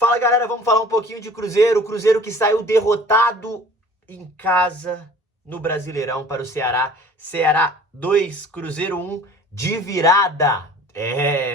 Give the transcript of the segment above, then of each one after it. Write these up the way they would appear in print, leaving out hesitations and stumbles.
Fala galera, vamos falar um pouquinho de Cruzeiro. O Cruzeiro que saiu derrotado em casa no Brasileirão para o Ceará. Ceará 2, Cruzeiro 1 de virada.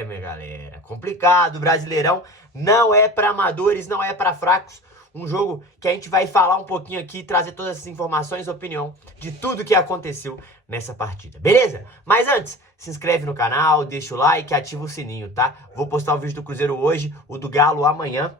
Minha galera, complicado. O Brasileirão não é para amadores, não é para fracos. Um jogo que a gente vai falar um pouquinho aqui, trazer todas essas informações, opinião de tudo que aconteceu nessa partida, beleza? Mas antes, se inscreve no canal, deixa o like, ativa o sininho, tá? Vou postar o vídeo do Cruzeiro hoje, o do Galo amanhã.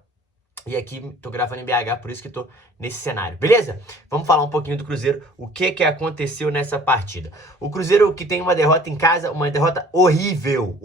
E aqui tô gravando em BH, por isso que tô nesse cenário, beleza? Vamos falar um pouquinho do Cruzeiro, o que aconteceu nessa partida. O Cruzeiro que tem uma derrota em casa, uma derrota horrível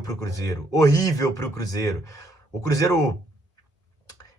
pro Cruzeiro, horrível pro Cruzeiro. O Cruzeiro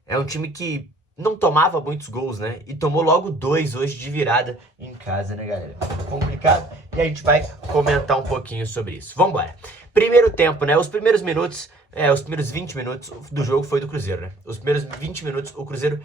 é um time que não tomava muitos gols, né? E tomou logo 2 hoje de virada em casa, né, galera? Complicado. E a gente vai comentar um pouquinho sobre isso. Vambora. Primeiro tempo, né? Os primeiros minutos, os primeiros 20 minutos do jogo foi do Cruzeiro, né? Os primeiros 20 minutos o Cruzeiro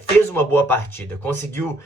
fez uma boa partida. Conseguiu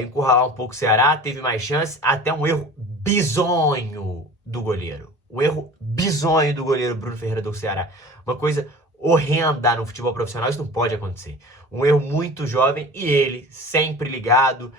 encurralar um pouco o Ceará, teve mais chances, até um erro bizonho do goleiro. Um erro bizonho do goleiro Bruno Ferreira do Ceará. Uma coisa horrenda no futebol profissional, isso não pode acontecer. Um erro muito jovem e ele sempre ligado,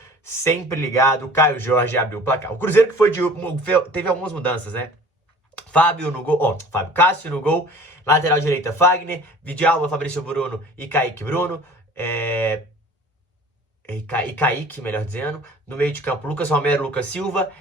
o Caio Jorge abriu o placar. O Cruzeiro que teve algumas mudanças, né? Fábio no gol, Cássio no gol, lateral direita Fagner, Vidalba, Fabrício Bruno e Kaique Bruno, e Kaique, melhor dizendo. No meio de campo, Lucas Romero, Lucas Silva,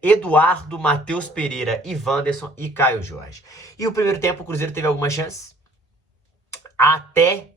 Eduardo, Matheus Pereira e Wanderson e Caio Jorge. E o primeiro tempo o Cruzeiro teve algumas chances, até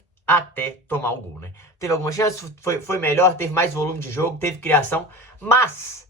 tomar o gol, né? Teve algumas chances, foi melhor, teve mais volume de jogo, teve criação, mas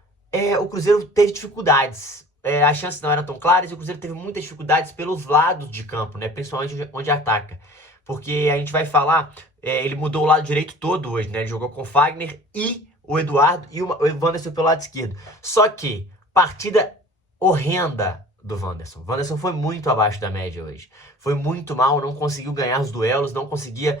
o Cruzeiro teve dificuldades. As chances não eram tão claras e o Cruzeiro teve muitas dificuldades pelos lados de campo, né? Principalmente onde ataca. Porque a gente vai falar, ele mudou o lado direito todo hoje, né? Ele jogou com o Fagner e o Eduardo e o Wanderson pelo lado esquerdo. Só que, partida horrenda do Wanderson. O Wanderson foi muito abaixo da média hoje. Foi muito mal, não conseguiu ganhar os duelos, não conseguia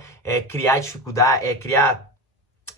criar dificuldade, criar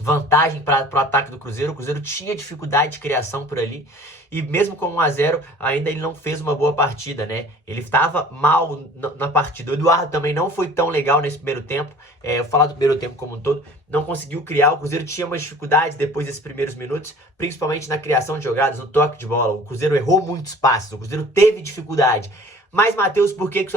vantagem para o ataque do Cruzeiro. O Cruzeiro tinha dificuldade de criação por ali. E mesmo com 1 a 0, ainda ele não fez uma boa partida, né? Ele estava mal na partida. O Eduardo também não foi tão legal nesse primeiro tempo. Vou falar do primeiro tempo como um todo. Não conseguiu criar. O Cruzeiro tinha umas dificuldades depois desses primeiros minutos, principalmente na criação de jogadas, no toque de bola. O Cruzeiro errou muitos passes. O Cruzeiro teve dificuldade. Mas, Matheus, por que isso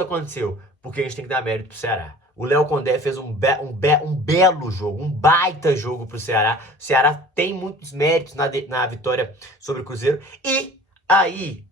aconteceu? Porque a gente tem que dar mérito pro Ceará. O Léo Condé fez um belo jogo, um baita jogo pro Ceará. O Ceará tem muitos méritos na vitória sobre o Cruzeiro. E aí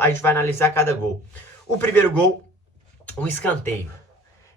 a gente vai analisar cada gol. O primeiro gol, um escanteio.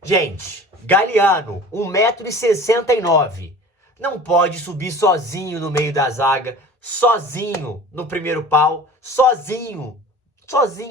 Gente, Galeano, 1,69 m. Não pode subir sozinho no meio da zaga, sozinho no primeiro pau, sozinho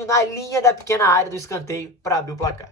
na linha da pequena área do escanteio para abrir o placar.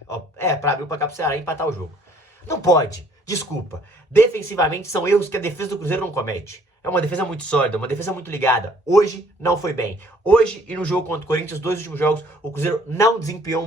Para abrir o placar pro Ceará e empatar o jogo. Não pode, desculpa. Defensivamente são erros que a defesa do Cruzeiro não comete. É uma defesa muito sólida, uma defesa muito ligada. Hoje não foi bem. Hoje e no jogo contra o Corinthians, os 2 últimos jogos, o Cruzeiro não desempenhou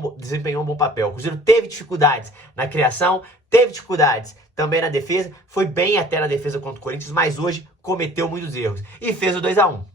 um bom papel. O Cruzeiro teve dificuldades na criação, teve dificuldades também na defesa, foi bem até na defesa contra o Corinthians, mas hoje cometeu muitos erros. E fez o 2 a 1.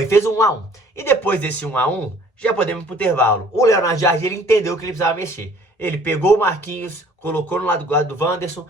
E fez o 1 a 1. E depois desse 1 a 1, já podemos ir pro intervalo. O Leonardo Jardim, ele entendeu que ele precisava mexer. Ele pegou o Marquinhos, colocou no lado do Wanderson.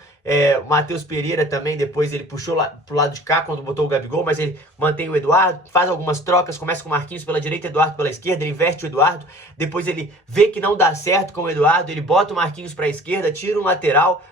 O Matheus Pereira também, depois ele puxou pro lado de cá quando botou o Gabigol, mas ele mantém o Eduardo, faz algumas trocas, começa com o Marquinhos pela direita, Eduardo pela esquerda, ele inverte o Eduardo. Depois ele vê que não dá certo com o Eduardo, ele bota o Marquinhos pra esquerda, tira um lateral,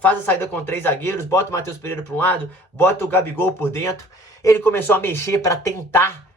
faz a saída com 3 zagueiros, bota o Matheus Pereira pra um lado, bota o Gabigol por dentro. Ele começou a mexer para tentar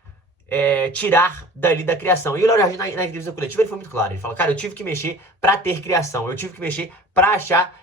tirar dali da criação. E o Léo Jardim na entrevista coletiva ele foi muito claro. Ele falou, cara, eu tive que mexer para ter criação. Eu tive que mexer para achar,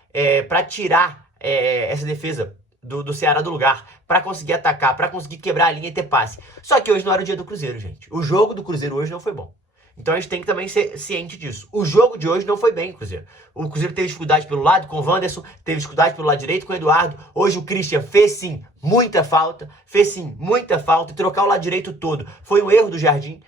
para tirar essa defesa do Ceará do lugar, para conseguir atacar, para conseguir quebrar a linha e ter passe. Só que hoje não era o dia do Cruzeiro, gente. O jogo do Cruzeiro hoje não foi bom. Então a gente tem que também ser ciente disso. O jogo de hoje não foi bem, Cruzeiro. O Cruzeiro teve dificuldade pelo lado com o Wanderson, teve dificuldade pelo lado direito com o Eduardo. Hoje o Christian fez sim muita falta, e trocar o lado direito todo. Foi um erro do Jardim,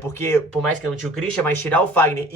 porque por mais que não tinha o Christian, mas tirar o Fagner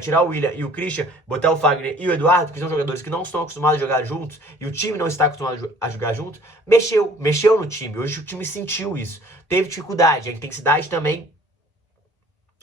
tirar o William e o Christian, botar o Fagner e o Eduardo, que são jogadores que não estão acostumados a jogar juntos, e o time não está acostumado a jogar juntos, mexeu no time. Hoje o time sentiu isso. Teve dificuldade, a intensidade também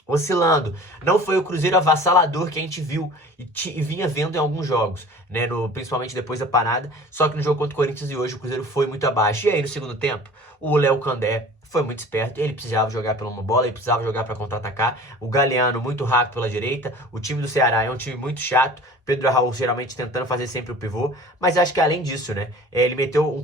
oscilando. Não foi o Cruzeiro avassalador que a gente viu e vinha vendo em alguns jogos, né? Principalmente depois da parada. Só que no jogo contra o Corinthians e hoje o Cruzeiro foi muito abaixo. E aí no segundo tempo, o Léo Condé foi muito esperto. Ele precisava jogar pela uma bola, ele precisava jogar para contra-atacar. O Galeano muito rápido pela direita. O time do Ceará é um time muito chato. Pedro Raul geralmente tentando fazer sempre o pivô. Mas acho que além disso, né? Ele meteu um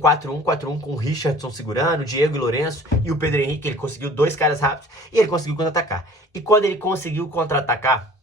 4-1 com o Richardson segurando, o Diego e Lourenço e o Pedro Henrique. Ele conseguiu dois caras rápidos e ele conseguiu contra-atacar. E quando ele conseguiu contra-atacar,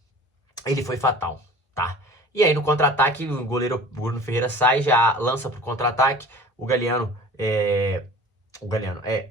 ele foi fatal, tá? E aí no contra-ataque, o goleiro Bruno Ferreira sai, já lança pro contra-ataque. O Galeano,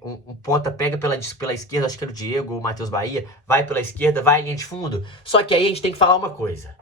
um ponta pega pela esquerda, acho que era o Diego ou o Matheus Bahia, vai pela esquerda, vai em linha de fundo. Só que aí a gente tem que falar uma coisa.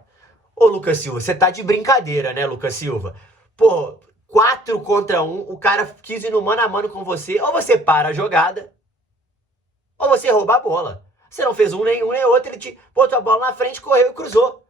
Ô, Lucas Silva, você tá de brincadeira, né, Lucas Silva? Pô, 4 contra 1, o cara quis ir no mano a mano com você. Ou você para a jogada, ou você rouba a bola. Você não fez nenhum nem outro, ele te botou a bola na frente, correu e cruzou.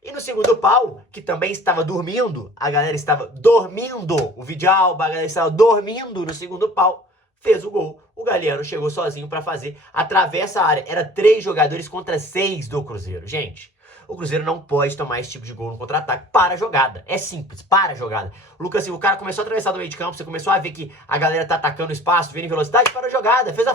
E no segundo pau, que também estava dormindo, a galera estava dormindo, o Vidalba, a galera estava dormindo no segundo pau, fez o gol. O Galeano chegou sozinho para fazer, atravessa a área. Era 3 jogadores contra 6 do Cruzeiro. Gente, o Cruzeiro não pode tomar esse tipo de gol no contra-ataque. Para a jogada. É simples, para a jogada. Lucas, o cara começou a atravessar do meio de campo, você começou a ver que a galera tá atacando o espaço, vindo em velocidade, para a jogada, fez a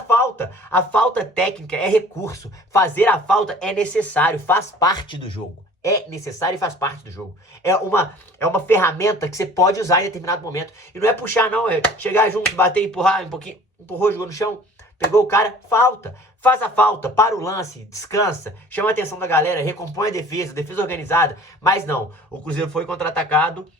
falta. A falta técnica é recurso. Fazer a falta é necessário, faz parte do jogo. É necessário e faz parte do jogo. É uma ferramenta que você pode usar em determinado momento. E não é puxar, não. É chegar junto, bater, empurrar um pouquinho. Empurrou, jogou no chão. Pegou o cara, falta. Faz a falta, para o lance, descansa, chama a atenção da galera, recompõe a defesa organizada. Mas não, o Cruzeiro foi contra-atacado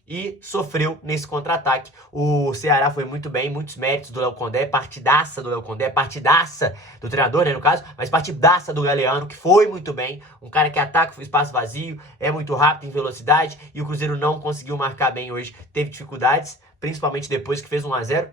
e sofreu nesse contra-ataque. O Ceará foi muito bem, muitos méritos do Léo Condé, partidaça do Léo Condé, partidaça do treinador, né, no caso, mas partidaça do Galeano, que foi muito bem. Um cara que ataca o espaço vazio, é muito rápido, em velocidade, e o Cruzeiro não conseguiu marcar bem hoje, teve dificuldades, principalmente depois que fez 1-0.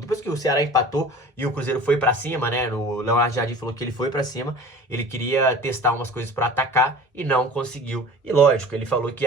Depois que o Ceará empatou e o Cruzeiro foi pra cima, né? O Leonardo Jardim falou que ele foi pra cima. Ele queria testar umas coisas pra atacar e não conseguiu. E lógico, ele falou que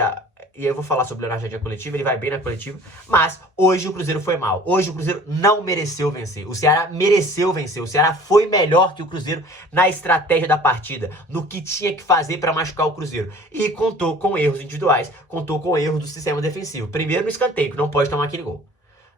e eu vou falar sobre o Leonardo Jardim coletiva, ele vai bem na coletiva. Mas hoje o Cruzeiro foi mal. Hoje o Cruzeiro não mereceu vencer. O Ceará mereceu vencer. O Ceará foi melhor que o Cruzeiro na estratégia da partida, no que tinha que fazer pra machucar o Cruzeiro. E contou com erros individuais, contou com erros do sistema defensivo. Primeiro no escanteio, que não pode tomar aquele gol.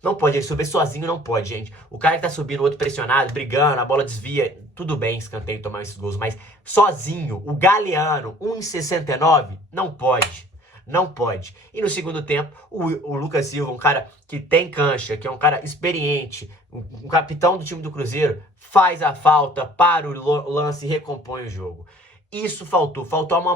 Não pode, ele subir sozinho não pode, gente. O cara que tá subindo, o outro pressionado, brigando, a bola desvia, tudo bem, escanteio tomar esses gols, mas sozinho, o Galeano, 1,69, não pode. Não pode. E no segundo tempo, o Lucas Silva, um cara que tem cancha, que é um cara experiente, um capitão do time do Cruzeiro, faz a falta, para o lance e recompõe o jogo. Isso faltou uma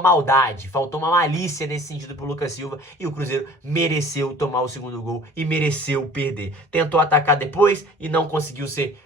maldade, faltou uma malícia nesse sentido pro Lucas Silva e o Cruzeiro mereceu tomar o segundo gol e mereceu perder. Tentou atacar depois e não conseguiu ser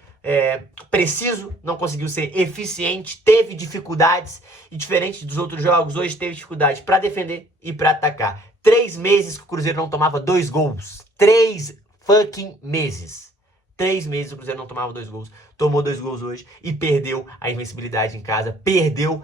preciso, não conseguiu ser eficiente, teve dificuldades e diferente dos outros jogos, hoje teve dificuldade para defender e para atacar. 3 meses que o Cruzeiro não tomava 2 gols. 3 fucking meses. 3 meses o Cruzeiro não tomava 2 gols. Tomou 2 gols hoje e perdeu a invencibilidade em casa. Perdeu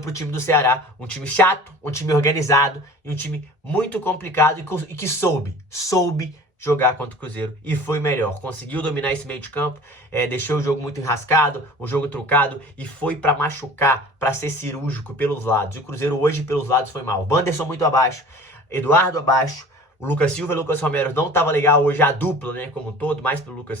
pro time do Ceará. Um time chato, um time organizado e um time muito complicado e que soube jogar contra o Cruzeiro e foi melhor. Conseguiu dominar esse meio de campo, deixou o jogo muito enrascado, o jogo truncado e foi pra machucar, pra ser cirúrgico pelos lados. E o Cruzeiro hoje pelos lados foi mal. Wanderson muito abaixo, Eduardo abaixo, o Lucas Silva e o Lucas Romero não tava legal hoje, a dupla, né, como um todo, mais pelo Lucas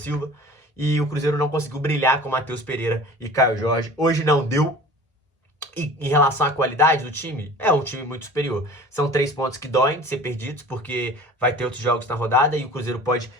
Silva. E o Cruzeiro não conseguiu brilhar com o Matheus Pereira e Caio Jorge. Hoje não deu. E em relação à qualidade do time, é um time muito superior. São 3 pontos que doem de ser perdidos, porque vai ter outros jogos na rodada e o Cruzeiro pode,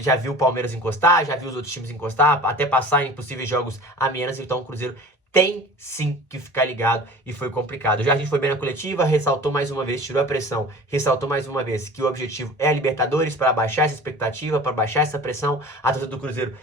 já viu o Palmeiras encostar, já viu os outros times encostar, até passar em possíveis jogos a menos, então o Cruzeiro tem sim que ficar ligado e foi complicado. O Jardim foi bem na coletiva, ressaltou mais uma vez, tirou a pressão, ressaltou mais uma vez que o objetivo é a Libertadores para baixar essa expectativa, para baixar essa pressão. A torcida do Cruzeiro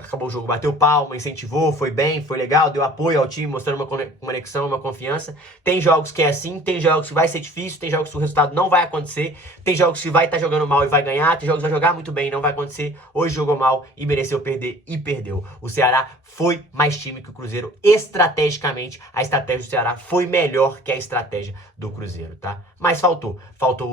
acabou o jogo, bateu palma, incentivou, foi bem, foi legal, deu apoio ao time, mostrando uma conexão, uma confiança. Tem jogos que é assim, tem jogos que vai ser difícil, tem jogos que o resultado não vai acontecer, tem jogos que vai estar jogando mal e vai ganhar, tem jogos que vai jogar muito bem e não vai acontecer. Hoje jogou mal e mereceu perder e perdeu. O Ceará foi mais time que o Cruzeiro. Estrategicamente, a estratégia do Ceará foi melhor que a estratégia do Cruzeiro, tá? Mas faltou o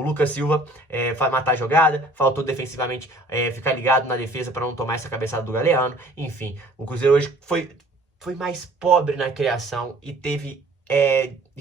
Lucas Silva matar a jogada, faltou defensivamente ficar ligado na defesa para não tomar essa cabeçada do Galeano, enfim, o Cruzeiro hoje foi foi mais pobre na criação e teve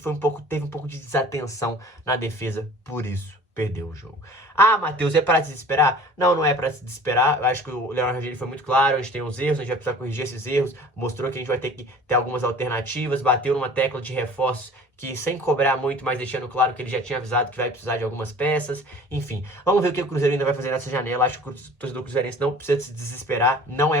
um pouco de desatenção na defesa, por isso perdeu o jogo. Ah, Matheus, é para se desesperar? Não, não é para se desesperar. Eu acho que o Leonardo Jardim foi muito claro, a gente tem os erros, a gente vai precisar corrigir esses erros, mostrou que a gente vai ter que ter algumas alternativas, bateu numa tecla de reforços que sem cobrar muito, mas deixando claro que ele já tinha avisado que vai precisar de algumas peças, enfim. Vamos ver o que o Cruzeiro ainda vai fazer nessa janela. Acho que o torcedor cruzeirense não precisa se desesperar, não é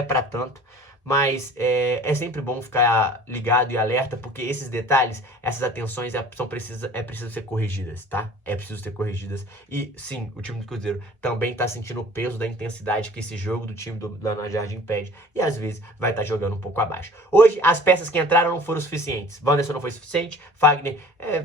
para tanto. Mas é sempre bom ficar ligado e alerta, porque esses detalhes, essas atenções é preciso ser corrigidas, tá? É preciso ser corrigidas. E sim, o time do Cruzeiro também tá sentindo o peso da intensidade que esse jogo do time do Leonardo Jardim pede. E às vezes vai estar jogando um pouco abaixo. Hoje, as peças que entraram não foram suficientes. Wanderson não foi suficiente, Fagner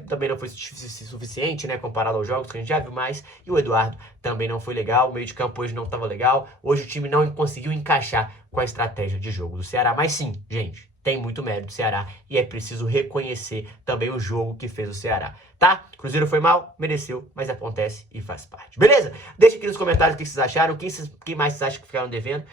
também não foi suficiente, né? Comparado aos jogos que a gente já viu mais. E o Eduardo também não foi legal. O meio de campo hoje não estava legal. Hoje o time não conseguiu encaixar com a estratégia de jogo do Ceará. Mas sim, gente, tem muito mérito do Ceará e é preciso reconhecer também o jogo que fez o Ceará, tá? Cruzeiro foi mal, mereceu, mas acontece e faz parte. Beleza? Deixa aqui nos comentários o que vocês acharam, quem mais vocês acham que ficaram devendo.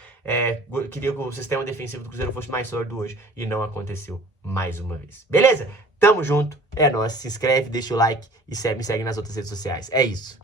Queria que o sistema defensivo do Cruzeiro fosse mais sólido hoje e não aconteceu mais uma vez. Beleza? Tamo junto, é nóis, se inscreve, deixa o like e me segue nas outras redes sociais. É isso.